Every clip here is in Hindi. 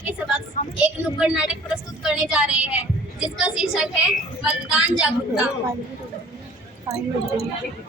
के समक्ष हम एक नुक्कड़ नाटक प्रस्तुत करने जा रहे हैं, जिसका शीर्षक है मतदान जागरूकता।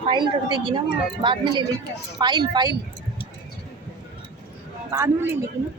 फाइल रख देगी ना, बाद में ले लेगी। फाइल बाद में ले लेगी ना।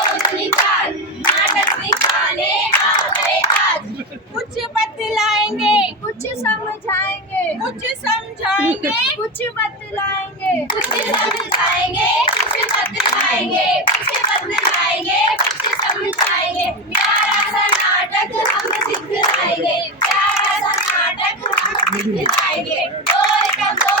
कुछ बतलाएंगे, कुछ समझाएंगे, कुछ समझाएंगे, कुछ बतलाएंगे, कुछ समझाएंगे, कुछ बतलाएंगे, कुछ बतलाएंगे, कुछ समझाएंगे। प्यारा सा नाटक हम दिखलाएंगे, प्यारा सा नाटक हम दिखलाएंगे। दो एकम दो,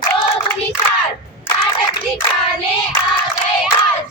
दो दूनी चार, नाटक दिखाने आ गए आज।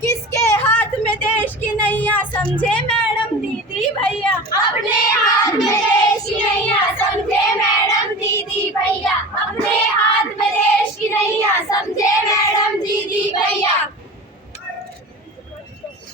किसके हाथ में देश की नैया, समझे मैडम दीदी भैया। अपने हाथ में देश की नैया, समझे मैडम दीदी भैया। अपने हाथ में देश की नैया, समझे मैडम दीदी भैया।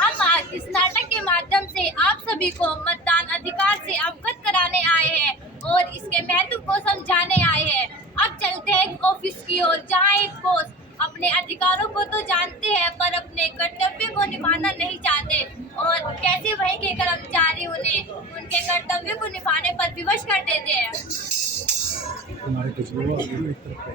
हम आज इस नाटक के माध्यम से आप सभी को मतदान अधिकार से अवगत कराने आए हैं और इसके महत्व को समझाने आए हैं। अब चलते हैं एक ऑफिस की ओर, जहाँ एक बॉस अपने अधिकारों को तो जानते हैं पर अपने कर्तव्य को निभाना नहीं चाहते, और कैसे वहीं के कर्मचारी उन्हें उनके कर्तव्य को निभाने पर विवश कर देते हैं।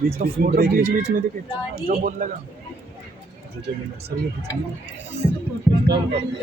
बीच में देखे जो बोल लगा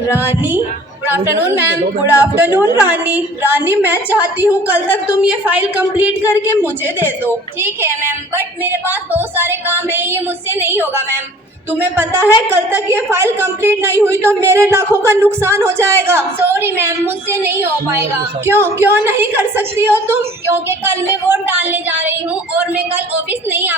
Rani, good afternoon ma'am. Good afternoon Rani, मैं चाहती हूँ कल तक तुम ये फाइल कंप्लीट करके मुझे दे दो। ठीक है मैम, बट मेरे पास बहुत सारे काम है, ये मुझसे नहीं होगा मैम। तुम्हें पता है कल तक ये फाइल कंप्लीट नहीं हुई तो मेरे लाखों का नुकसान हो जाएगा। सॉरी मैम, मुझसे नहीं हो पाएगा। क्यों नहीं कर सकती हो तुम? क्योंकि कल मैं वोट डालने जा रही हूँ और मैं कल ऑफिस नहीं आ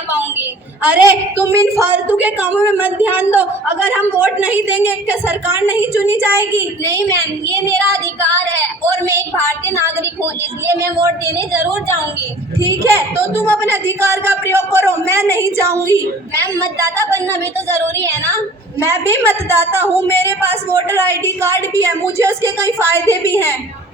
पाऊंगी। अरे तुम इन फालतू के कामों में मत ध्यान दो। अगर हम वोट नहीं देंगे क्या सरकार नहीं चुनी जाएगी? नहीं मैम, ये मेरा अधिकार है और मैं एक भारतीय नागरिक हूँ, इसलिए मैं वोट देने जरूर जाऊंगी। ठीक है, तो तुम अपने अधिकार का प्रयोग करो, मैं नहीं जाऊंगी। मैम, मतदाता बनना भी तो जरूरी है ना। मैं भी मतदाता हूँ, मेरे पास वोटर ID कार्ड भी है, मुझे उसके कई फायदे भी हैं।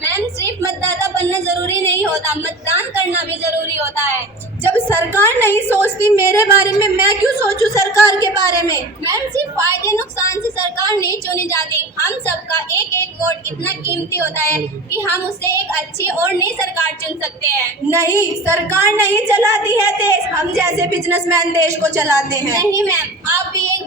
मैम, सिर्फ मतदाता बनना जरूरी नहीं होता, मतदान करना भी जरूरी होता है। जब सरकार नहीं सोचती मेरे बारे में, मैं क्यों सोचूं सरकार के बारे में? मैम, सिर्फ फायदे नुकसान से सरकार नहीं चुनी जाती। हम सबका एक एक वोट इतना कीमती होता है कि हम उससे एक अच्छी और नई सरकार चुन सकते हैं। नहीं, सरकार नहीं चलाती है देश, हम जैसे बिजनेसमैन देश को चलाते हैं। नहीं मैम, आप भी एक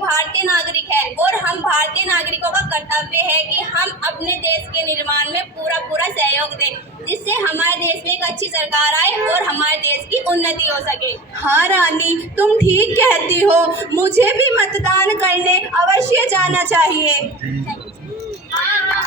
भारतीय नागरिक है और हम भारतीय नागरिकों का कर्तव्य है कि हम अपने देश के निर्माण में पूरा सहयोग दें, जिससे हमारे देश में एक अच्छी सरकार आए और हमारे देश की उन्नति हो सके। हाँ रानी, तुम ठीक कहती हो, मुझे भी मतदान करने अवश्य जाना चाहिए।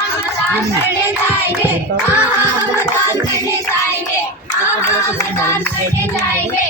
मतदान करने जाएंगे, मतदान करने जाएंगे, मतदान करने जाएंगे।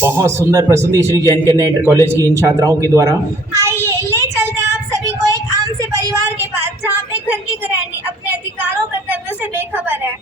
बहुत सुंदर प्रस्तुति श्री जैन कन्या इंटर कॉलेज की इन छात्राओं के द्वारा। आइए ले चलते हैं आप सभी को एक आम से परिवार के पास, जहाँ पे घर की गृहिणी अपने अधिकारों कर्तव्यों से बेखबर है।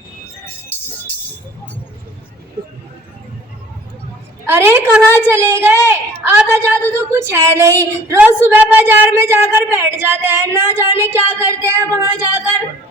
अरे कहाँ चले गए? आता जाता तो कुछ है नहीं, रोज सुबह बाजार में जाकर बैठ जाते हैं, ना जाने क्या करते हैं वहाँ जाकर।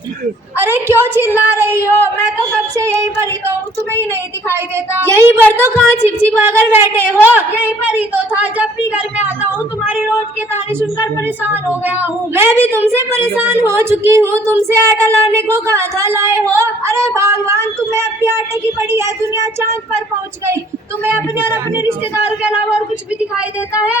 अरे क्यों चिल्ला रही हो? मैं तो कब से यहीं पर ही तो हूँ, तुम्हें ही नहीं दिखाई देता? यहीं पर तो कहाँ चिपचिपाकर बैठे हो? यहीं पर ही तो था, जब भी घर में आता हूँ तुम्हारी रोज के ताने सुनकर परेशान हो गया हूँ। मैं भी तुमसे परेशान हो चुकी हूँ, तुमसे आटा लाने को कहा था, लाए हो? अरे भगवान, तुम्हें अब भी आटे की पड़ी है, दुनिया चांद पर पहुँच गई। तुम्हें अपने और अपने रिश्तेदारों के अलावा और कुछ भी दिखाई देता है?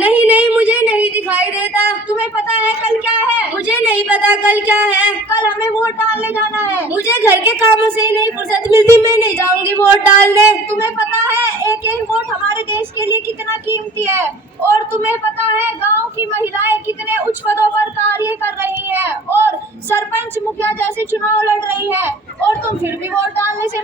नहीं, मुझे नहीं दिखाई देता। तुम्हें पता है कल क्या है? मुझे नहीं पता कल क्या है। कल हमें वोट डालने जाना है। मुझे घर के कामों से ही नहीं फुर्सत मिलती, मैं नहीं जाऊंगी वोट डालने। तुम्हें पता है एक एक वोट हमारे देश के लिए कितना कीमती है, और तुम्हें पता है गांव की महिलाएं कितने उच्च पदों पर कार्य कर रही हैं और सरपंच मुखिया जैसे चुनाव लड़ रही है, और तुम फिर भी वोट डालने से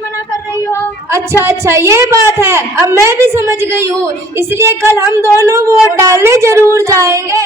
मना कर रही हो। अच्छा, ये बात है, अब मैं भी समझ गई हूँ, इसलिए कल हम दोनों वोट डालने जरूर जाएंगे।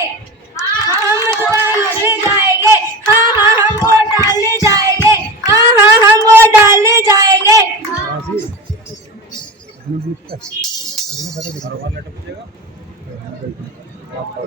हम मतदान करने जाएंगे, हम वोट डालने जाएंगे, हम वोट डालने जाएंगे।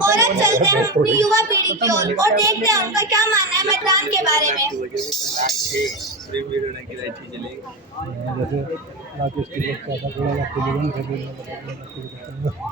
और अब चलते हैं हम अपनी युवा पीढ़ी की ओर और देखते हैं उनका क्या मानना है मतदान के बारे में।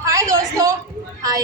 हाय दोस्तों। हाय,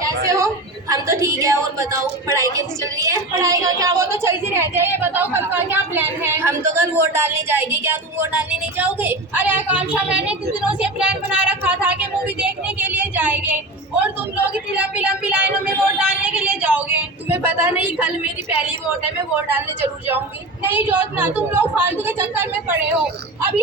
कैसे हो? हम तो ठीक है। और बताओ पढ़ाई कैसी चल रही है? पढ़ाई का क्या, वो तो चलती रहती है। ये बताओ कल का क्या प्लान है? हम तो कल वोट डालने जाएंगे, क्या तुम वोट डालने नहीं जाओगे? अरे आकांक्षा, मैंने कुछ दिनों से प्लान बना रखा था कि मूवी देखने के लिए जाएंगे और तुम लोग इतनी लंबी लंबी लाइनों में वोट डालने के लिए जाओगे। तुम्हें पता नहीं कल मेरी पहली वोट है, मैं वोट डालने जरूर जाऊंगी। नहीं जोतना, तुम लोग फालतू के चक्कर में पड़े हो। अभी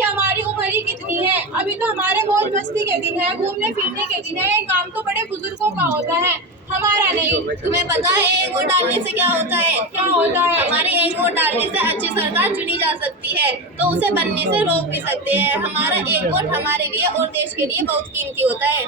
हमारी उम्र ही कितनी है, अभी तो हमारे मौज मस्ती के दिन है, घूमने फिरने के दिन है। ये काम तो बड़े बुजुर्गों का होता है, हमारा नहीं। तुम्हें पता है एक वोट डालने से क्या होता है? क्या होता है? हमारे एक वोट डालने से अच्छी सरकार चुनी जा सकती है, तो उसे बनने से रोक भी सकते हैं। हमारा एक वोट हमारे लिए और देश के लिए बहुत कीमती होता है।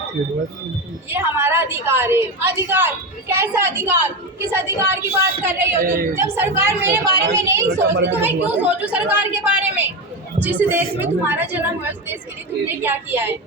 ये हमारा अधिकार है। अधिकार? कैसा अधिकार? किस अधिकार की बात कर रही हो तुम? जब सरकार मेरे बारे में नहीं सोचती तो मैं क्यों सोचूं सरकार के बारे में? जिस देश में तुम्हारा जन्म हुआ उस देश के लिए तुमने क्या किया है?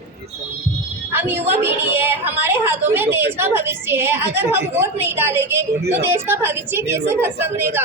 हम युवा पीढ़ी है, हमारे हाथों में देश का भविष्य है। अगर हम वोट नहीं डालेंगे तो देश का भविष्य कैसे संवरेगा?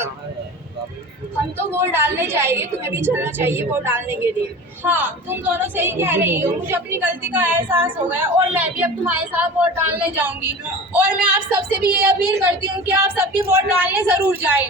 हम तो वोट डालने जाएंगे, तुम्हें भी चलना चाहिए वोट डालने के लिए। हाँ, तुम दोनों सही कह रही हो। मुझे अपनी गलती का एहसास हो गया और मैं भी अब तुम्हारे साथ वोट डालने जाऊंगी। और मैं आप सबसे भी ये अपील करती हूँ कि आप सब भी वोट डालने जरूर जाएं।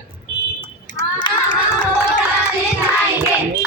वोट डालने जाएंगे।